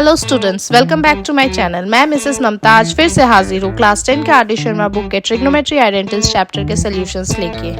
Hello students, welcome back to my channel. मैं Mrs Mamta आज फिर से हाजिर हूँ क्लास 10 के आर.डी. शर्मा बुक के ट्रिग्नोमेट्री आइडेंटिटीज चैप्टर के सॉल्यूशंस लेके।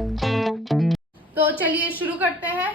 तो चलिए शुरू करते हैं।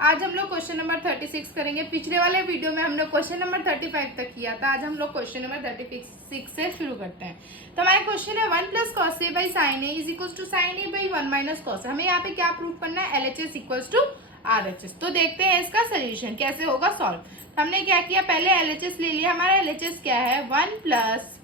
आज हम लोग क्वेश्चन नंबर 36 करेंगे। पिछले वाले वीडियो में हम लोग क्वेश्चन नंबर 35 तक किया था। आज हम लोग क्वेश्चन नंबर 36 से शुरू करते हैं। तो हमारा क्वेश्चन है 1 plus cos A by sine A is equal to sine A by 1 minus cos. हमें यहाँ पे क्या प्रूव करना है? LHS equals to RHS। तो देखते हैं इसका सोल्यूशन कैसे होगा सॉल्व। हमने क्या किया, पहले LHS ले लिया। हमारा LHS क्या है? 1 plus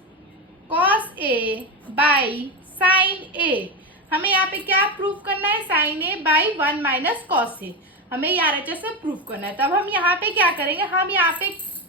cos A by sine A. हमें यहाँ पे क्या प्रूव करना है? Sine A by 1 minus cos A. हमें ये RHS में प्रूव करना है। तब हम यहाँ पे क्या करेंगे? हम यहाँ पे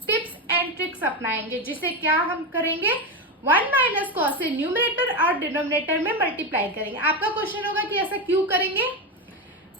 टिप्स एंड ट्रिक्स अपनाएंगे, जिसे क्या हम करेंगे? 1 माइनस कॉस ए न्यूमरेटर और डिनोमिनेटर में मल्टीप्लाई करेंगे। आपका क्वेश्चन होगा कि ऐसा क्यों करेंगे?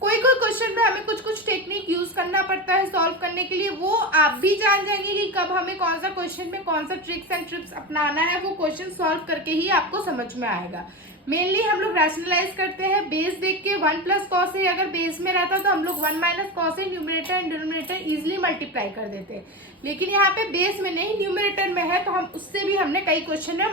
कोई क्वेश्चन में हमें कुछ टेक्निक यूज करना पड़ता है सॉल्व करने के लिए। वो आप भी जान जाएंगे कि कब हमें कौन सा क्वेश्चन में कौन सा ट्रिक्स एंड ट्रिप्स अपनाना है। वो क्वेश्चन सॉल्व करके ही आपको समझ में आएगा। मेनली हम लोग रैशनलाइज करते हैं बेस देख के। 1 प्लस कॉस ए अगर बेस में रहता तो हम लोग 1 minus cos A numerator and denominator easily multiply कर देते। लेकिन यहाँ पे बेस में नहीं, न्यूमरेटर में है, तो हम उससे भी हमने कई क्वेश्चन में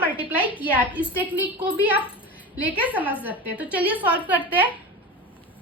मल्टीप्लाई किया है। इस टेक्निक को भी आप लेके समझ सकते हैं। तो चलिए सॉल्व करते हैं।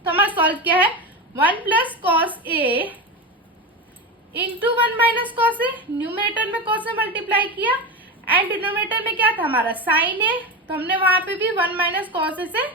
तो हमारा सॉल्व क्या है? 1 प्लस कॉस ए इंटू 1 माइनस कॉस ए। न्यूमरेटर में कॉस ए मल्टीप्लाई किया एंड डिनोमिनेटर में क्या था हमारा? साइन ए। तो हमने वहां पे भी 1 माइनस कॉस ए से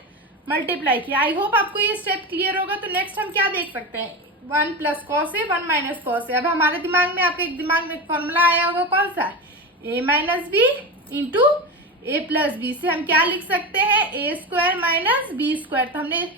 मल्टीप्लाई किया। आई होप आपको ये स्टेप क्लियर होगा। तो नेक्स्ट हम क्या देख सकते हैं? 1 प्लस कॉस ए 1 माइनस कॉस ए। अब हमारे दिमाग में, आपके दिमाग में फॉर्मूला आया होगा, कौन सा? ए minus B into A plus B. से हम क्या लिख सकते हैं? ए स्क्वायर माइनस बी स्क्वायर। तो हमने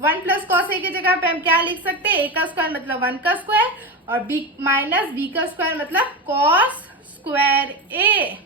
1 प्लस कॉस ए की जगह पे हम क्या लिख सकते हैं? ए का स्क्वायर मतलब 1 का स्क्वायर, और बी माइनस बी का स्क्वायर मतलब कॉस स्क्वायर ए,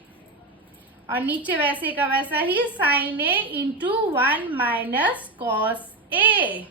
और नीचे वैसे का वैसा ही sign A into 1 minus cos ए।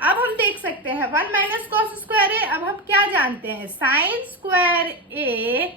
अब हम देख सकते हैं 1 माइनस कॉस स्क्वायर ए। अब हम क्या जानते हैं? Sine square A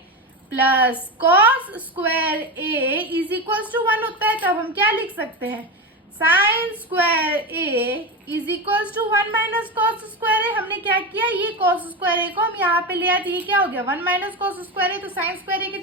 plus cos square A is equals to 1 होता है। तो अब हम क्या लिख सकते हैं? Sine square A is equals to 1 minus cos square A. हमने क्या किया? ये कॉस स्क्वायर ए को हम यहाँ पे ले आए। ये क्या हो गया? 1 माइनस कॉस स्क्वायर ए। तो साइन स्क्वायर ए के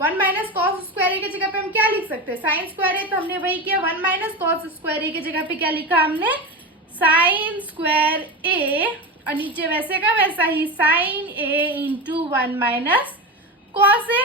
1 माइनस कॉस स्क्वायर ए की जगह पे हम क्या लिख सकते हैं? Sine square A. तो हमने वही किया, 1 माइनस कॉस स्क्वायर ए की जगह पे क्या लिखा हमने? साइन स्क्वायर ए, और नीचे वैसे का वैसा ही sign A into 1 minus cos ए।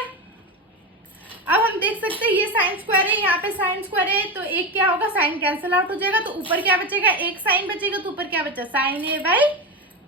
अब हम देख सकते हैं ये साइन स्क्वायर है, यहाँ पे साइन स्क्वायर है, तो एक क्या होगा? साइन कैंसिल आउट हो जाएगा। तो ऊपर क्या बचेगा? एक साइन बचेगा। तो ऊपर क्या बचा? Sine A by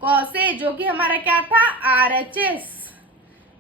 cos A, जो कि हमारा क्या था? RHS।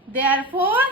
Therefore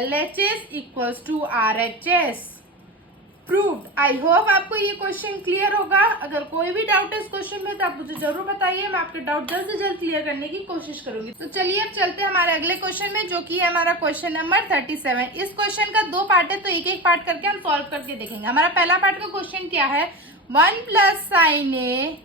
LHS equals to RHS। Proved. I hope आपको ये क्वेश्चन क्लियर होगा। अगर कोई भी डाउट है इस क्वेश्चन में तो आप मुझे जरूर बताइए। मैं आपके डाउट जल्द से जल्द क्लियर करने की कोशिश करूंगी। तो चलिए अब चलते हैं हमारे अगले क्वेश्चन में, जो कि है हमारा क्वेश्चन नंबर 37। इस क्वेश्चन का 2 पार्ट है, तो एक एक पार्ट करके हम सॉल्व करके देखेंगे। हमारा पहला पार्ट का क्वेश्चन क्या है? 1 plus sine A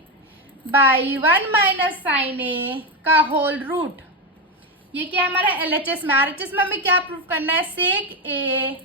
by 1 minus sine A का होल रूट। ये क्या है हमारा? LHS में। RHS में हमें क्या प्रूव करना है? Sec A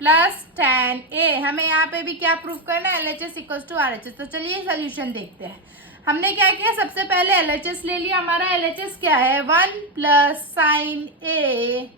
plus tan A. हमें यहाँ पे भी क्या प्रूव करना है? LHS equals to RHS। तो चलिए सोल्यूशन देखते हैं। हमने क्या किया? सबसे पहले LHS ले लिया। हमारा LHS क्या है? 1 plus sine A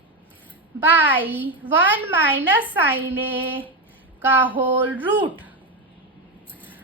by 1 minus sine A का होल रूट।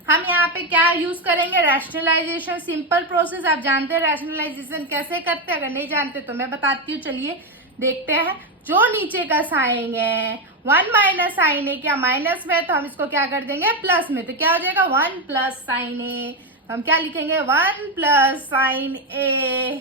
हम यहाँ पे क्या यूज करेंगे? Rationalisation, simple process. आप जानते हैं रैशनलाइजेशन कैसे करते हैं। अगर नहीं जानते तो मैं बताती हूँ। चलिए देखते हैं। जो नीचे का साइन है 1 माइनस साइन ए, क्या माइनस में, तो हम इसको क्या कर देंगे? प्लस में। तो क्या हो जाएगा? 1 प्लस साइन ए। तो हम क्या लिखेंगे? 1 plus sine A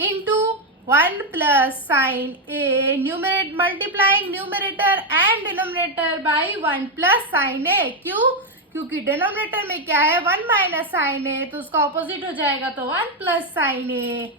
into 1 plus sine A, numerator multiplying numerator and denominator by 1 plus sine A. क्यों? क्योंकि डिनोमिनेटर में क्या है? 1 माइनस साइन ए, तो उसका ऑपोजिट हो जाएगा। तो 1 प्लस साइन ए,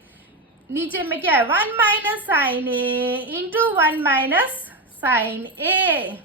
नीचे में क्या है? 1 minus sine A into 1 minus sine ए,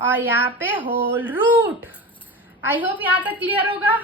और यहाँ पे होल रूट। आई होप यहाँ तक क्लियर होगा।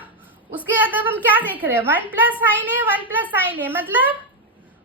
उसके बाद अब हम क्या देख रहे हैं? 1 प्लस साइन ए 1 प्लस साइन ए मतलब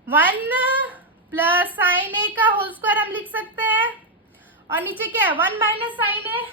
1 प्लस साइन ए का होल स्क्वायर हम लिख सकते हैं, और नीचे क्या है? 1 माइनस साइन ए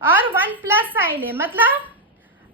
और 1 प्लस साइन ए। मतलब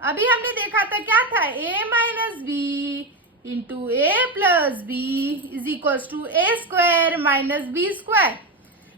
अभी हमने देखा था क्या था? a minus B into A plus B is equals to A square minus B square.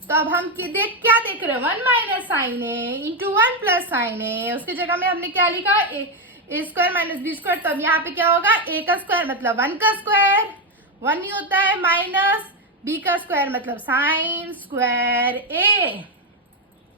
तो अब हम क्या देख रहे हैं, 1 minus sine A into 1 plus sine A. उसकी जगह में हमने क्या लिखा, A square minus B square. तो अब यहाँ पे क्या होगा, ए का स्क्वायर मतलब 1 का स्क्वायर, 1 ही होता है, माइनस बी का स्क्वायर मतलब साइन स्क्वायर ए।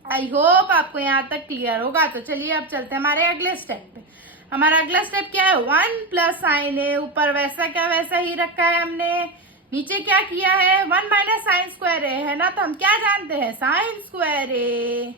आई होप आपको यहाँ तक क्लियर होगा। तो चलिए अब चलते हैं हमारे अगले स्टेप पे। हमारा अगला स्टेप क्या है, 1 प्लस साइन ए, ऊपर वैसा क्या वैसा ही रखा है हमने, नीचे क्या किया है 1 माइनस साइन स्क्वायर ए है ना। तो हम क्या जानते हैं, sine square A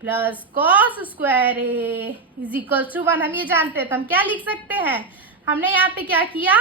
plus cos square A is equal to 1 हम ये जानते हैं। तो हम क्या लिख सकते हैं, हमने यहाँ पे क्या किया,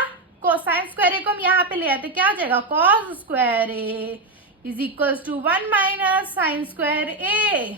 साइन स्क्वायर ए को हम यहाँ पे ले आते, क्या हो जाएगा cos square A is equal to 1 minus sine square A.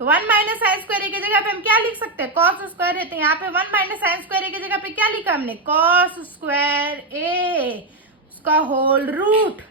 तो 1 माइनस साइन स्क्वायर ए की जगह पे हम क्या लिख सकते हैं, कॉस स्क्वायर ए। तो यहाँ पे 1 माइनस साइन स्क्वायर ए की जगह पे क्या लिखा हमने, कॉस स्क्वायर ए, उसका होल रूट।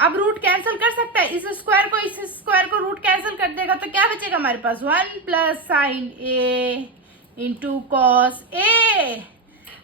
अब रूट कैंसिल कर सकता है, इस स्क्वायर को इस स्क्वायर को रूट कैंसिल कर देगा तो क्या बचेगा हमारे पास, 1 plus sine A into cos A.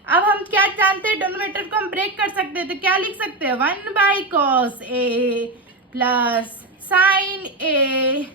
अब हम क्या जानते हैं, डोमिनेटर को हम ब्रेक कर सकते हैं। तो क्या लिख सकते हैं, 1 by cos A plus sine A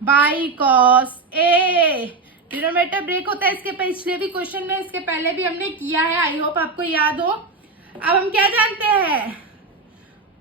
by cos A. Denominator break होता है, इसके पिछले भी क्वेश्चन में, इसके पहले भी हमने किया है, आई होप आपको याद हो। अब हम क्या जानते हैं,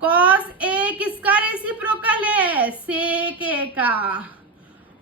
कॉस ए किसका रेसिप्रोकल है, सेक ए का।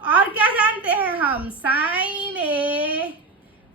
और क्या जानते हैं हम, साइन ए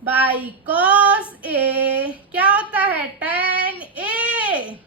बाई कॉस ए क्या होता है, टेन ए।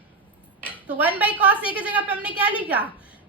तो 1 बाई कॉस ए की जगह पे हमने क्या लिखा,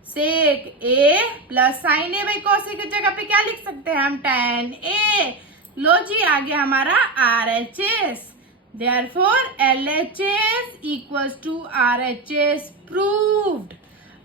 sec A plus sine A by cos A की जगह पे क्या लिख सकते हैं हम, टेन ए। लो जी आ गया हमारा R H S. Therefore, LHS equals to RHS proved.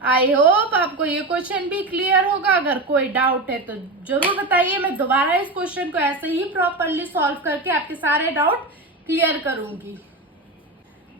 I hope आपको ये क्वेश्चन भी क्लियर होगा। अगर कोई डाउट है तो जरूर बताइए, मैं दोबारा इस क्वेश्चन को ऐसे ही प्रॉपरली सॉल्व करके आपके सारे डाउट क्लियर करूंगी।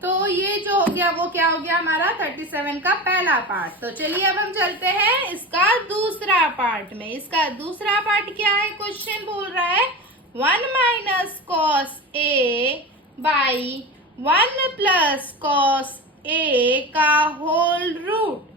तो ये जो हो गया वो क्या हो गया हमारा 37 का पहला पार्ट। तो चलिए अब हम चलते हैं इसका दूसरा पार्ट में। इसका दूसरा पार्ट क्या है, क्वेश्चन बोल रहा है 1 minus cos A by 1 plus cos A का whole root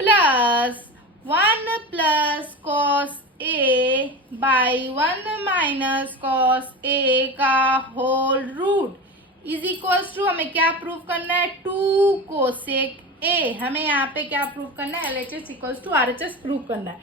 plus 1 plus cos A by 1 minus cos A का whole root is equals to, हमें क्या प्रूव करना है, 2 कोसेक ए। हमें यहाँ पे क्या प्रूव करना है, LHS equals to RHS prove करना है।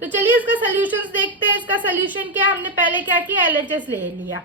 तो चलिए इसका सोल्यूशन देखते हैं। इसका सोल्यूशन क्या, हमने पहले क्या किया, LHS ले लिया।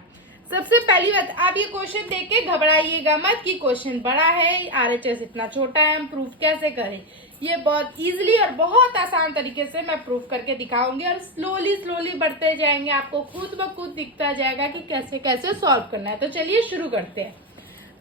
सबसे पहली बात, आप ये क्वेश्चन देख के घबराइएगा मत कि क्वेश्चन बड़ा है, RHS इतना छोटा है, हम प्रूफ कैसे करें। ये बहुत इजीली और बहुत आसान तरीके से मैं प्रूफ करके दिखाऊंगी और स्लोली बढ़ते जाएंगे, आपको खुद ब खुद दिखता जाएगा कि कैसे कैसे सॉल्व करना है। तो चलिए शुरू करते हैं।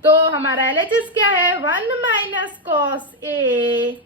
तो हमारा LHS क्या है, 1 minus cos A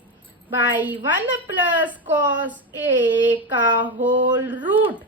by 1 plus cos A का whole root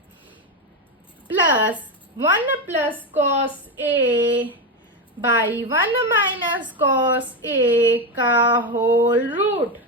plus 1 plus cos A by 1 minus cos A का होल रूट।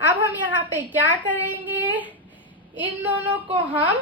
अब हम यहाँ पे क्या करेंगे, इन दोनों को हम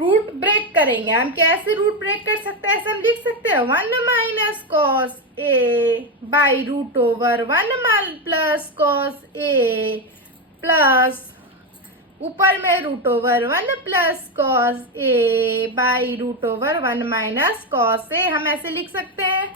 रूट ब्रेक करेंगे। हम कैसे रूट ब्रेक कर सकते हैं, ऐसे हम लिख सकते हैं 1 minus cos A by root over 1 plus cos A plus ऊपर में root over 1 plus cos A by root over 1 minus cos A, हम ऐसे लिख सकते हैं।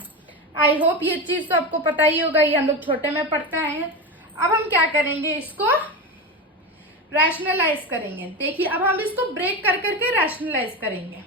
आई होप ये चीज तो आपको पता ही होगा, ये हम लोग छोटे में पढ़ते हैं। अब हम क्या करेंगे, इसको रैशनलाइज करेंगे। देखिए अब हम इसको ब्रेक कर करके रैशनलाइज करेंगे।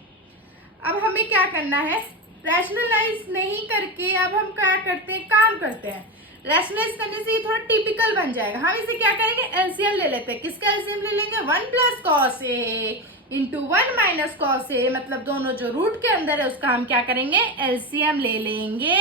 अब हमें क्या करना है, रैशनलाइज नहीं करके अब हम क्या करते हैं, काम करते हैं। रैशनलाइज करने से ये थोड़ा टिपिकल बन जाएगा। हम इसे क्या करेंगे, एलसीएम ले लेते हैं। किसका एलसीएम ले लेंगे, 1 प्लस कॉस ए इंटू 1 माइनस कॉस ए, मतलब दोनों जो रूट के अंदर है उसका हम क्या करेंगे, एलसीएम ले लेंगे।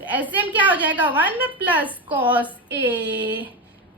तो एलसीएम क्या हो जाएगा, 1 प्लस कॉस ए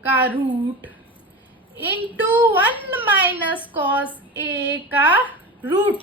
का root into 1 minus cos A का रूट।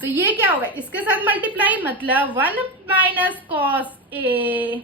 तो ये क्या होगा, इसके साथ मल्टीप्लाई, मतलब 1 माइनस कॉस ए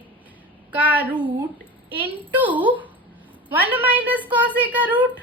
का root into 1 minus cos A का रूट।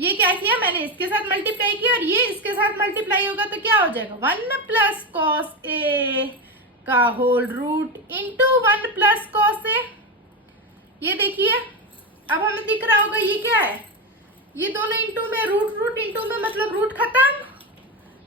ये क्या किया मैंने, इसके साथ मल्टीप्लाई किया और ये इसके साथ मल्टीप्लाई होगा तो क्या हो जाएगा 1 प्लस कॉस ए का whole root into 1 plus cos A. ये देखिए अब हमें दिख रहा होगा ये क्या है, ये दोनों इंटू में रूट इंटू में मतलब रूट खत्म,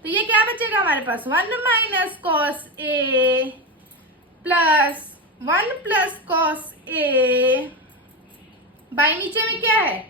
तो ये क्या बचेगा हमारे पास 1 minus cos A plus 1 plus cos A by नीचे में क्या है।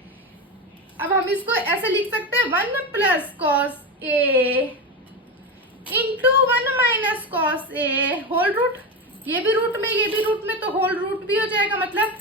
अब हम इसको ऐसे लिख सकते हैं 1 प्लस कॉस ए इंटू 1 माइनस कॉस ए होल रूट, ये भी रूट में ये भी रूट में, तो होल रूट भी हो जाएगा, मतलब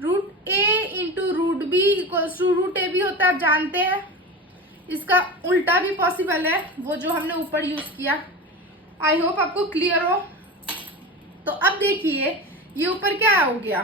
root A into root B equals to root A भी होता है, आप जानते हैं। इसका उल्टा भी पॉसिबल है, वो जो हमने ऊपर यूज किया। आई होप आपको क्लियर हो। तो अब देखिए ये ऊपर क्या हो गया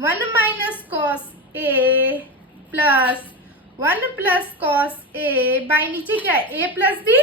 1 minus cos A plus 1 plus cos A by नीचे क्या है A plus B,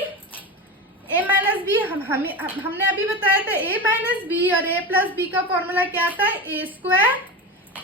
A minus B. हमने अभी बताया था ए माइनस बी और ए प्लस बी का फॉर्मूला क्या था, A square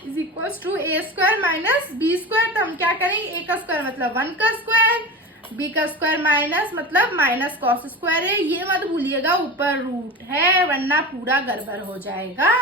is equals to A square minus B square. तो हम क्या करेंगे, ए का स्क्वायर मतलब 1 का स्क्वायर, बी का स्क्वायर माइनस मतलब माइनस कॉस स्क्वायर है। ये मत भूलिएगा ऊपर रूट है वरना पूरा गड़बड़ हो जाएगा।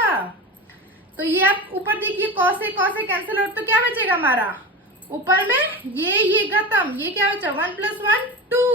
तो ये आप ऊपर देखिए कॉस से कैंसिल आउट, तो क्या बचेगा हमारा ऊपर में ये खत्म, ये क्या बचा 1 प्लस 1 2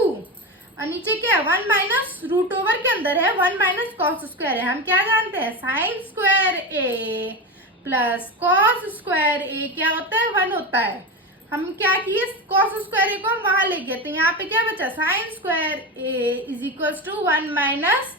और नीचे क्या है 1 माइनस रूट ओवर के अंदर है 1 माइनस कॉस स्क्वायर है। हम क्या जानते हैं sine square A plus cos square ए क्या होता है 1 होता है। हम क्या किए कॉस स्क्वायर ए को हम वहां ले गए, तो यहाँ पे क्या बचा sine square A is equals to 1 minus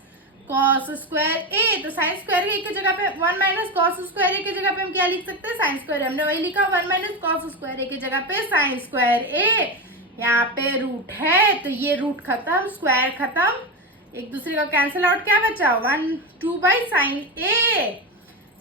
cos square A. तो साइन स्क्वायर ए की जगह पे 1 माइनस कॉस स्क्वायर ए की जगह पे हम क्या लिख सकते हैं साइन स्क्वायर, हमने वही लिखा 1 माइनस कॉस स्क्वायर ए की जगह पे साइन स्क्वायर ए। यहाँ पे रूट है तो ये रूट खत्म स्क्वायर खत्म, एक दूसरे का कैंसिल आउट, क्या बचा 1 2 बाई साइन ए।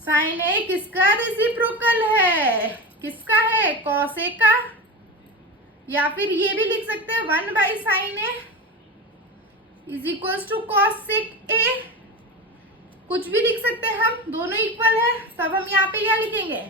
साइन ए किसका रेसिप्रोकल है, किसका है कॉस ए का, या फिर ये भी लिख सकते हैं 1 by sine A is equals to cosec A, कुछ भी लिख सकते हैं हम, दोनों इक्वल है। तब हम यहाँ पे क्या लिखेंगे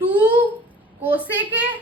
2 कोसेक ए,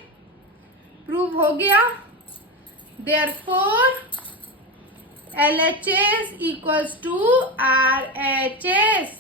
प्रूव हो गया। Therefore, LHS equals to RHS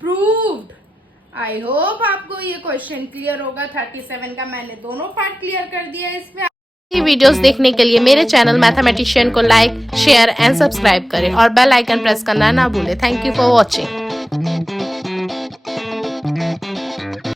proved। I hope आपको ये क्वेश्चन क्लियर होगा। 37 का मैंने दोनों पार्ट क्लियर कर दिया इसमें। ये वीडियोस देखने के लिए मेरे चैनल मैथमेटिशियन को लाइक शेयर एंड सब्सक्राइब करें और बेल आइकन प्रेस करना ना भूलें। Thank you for watching.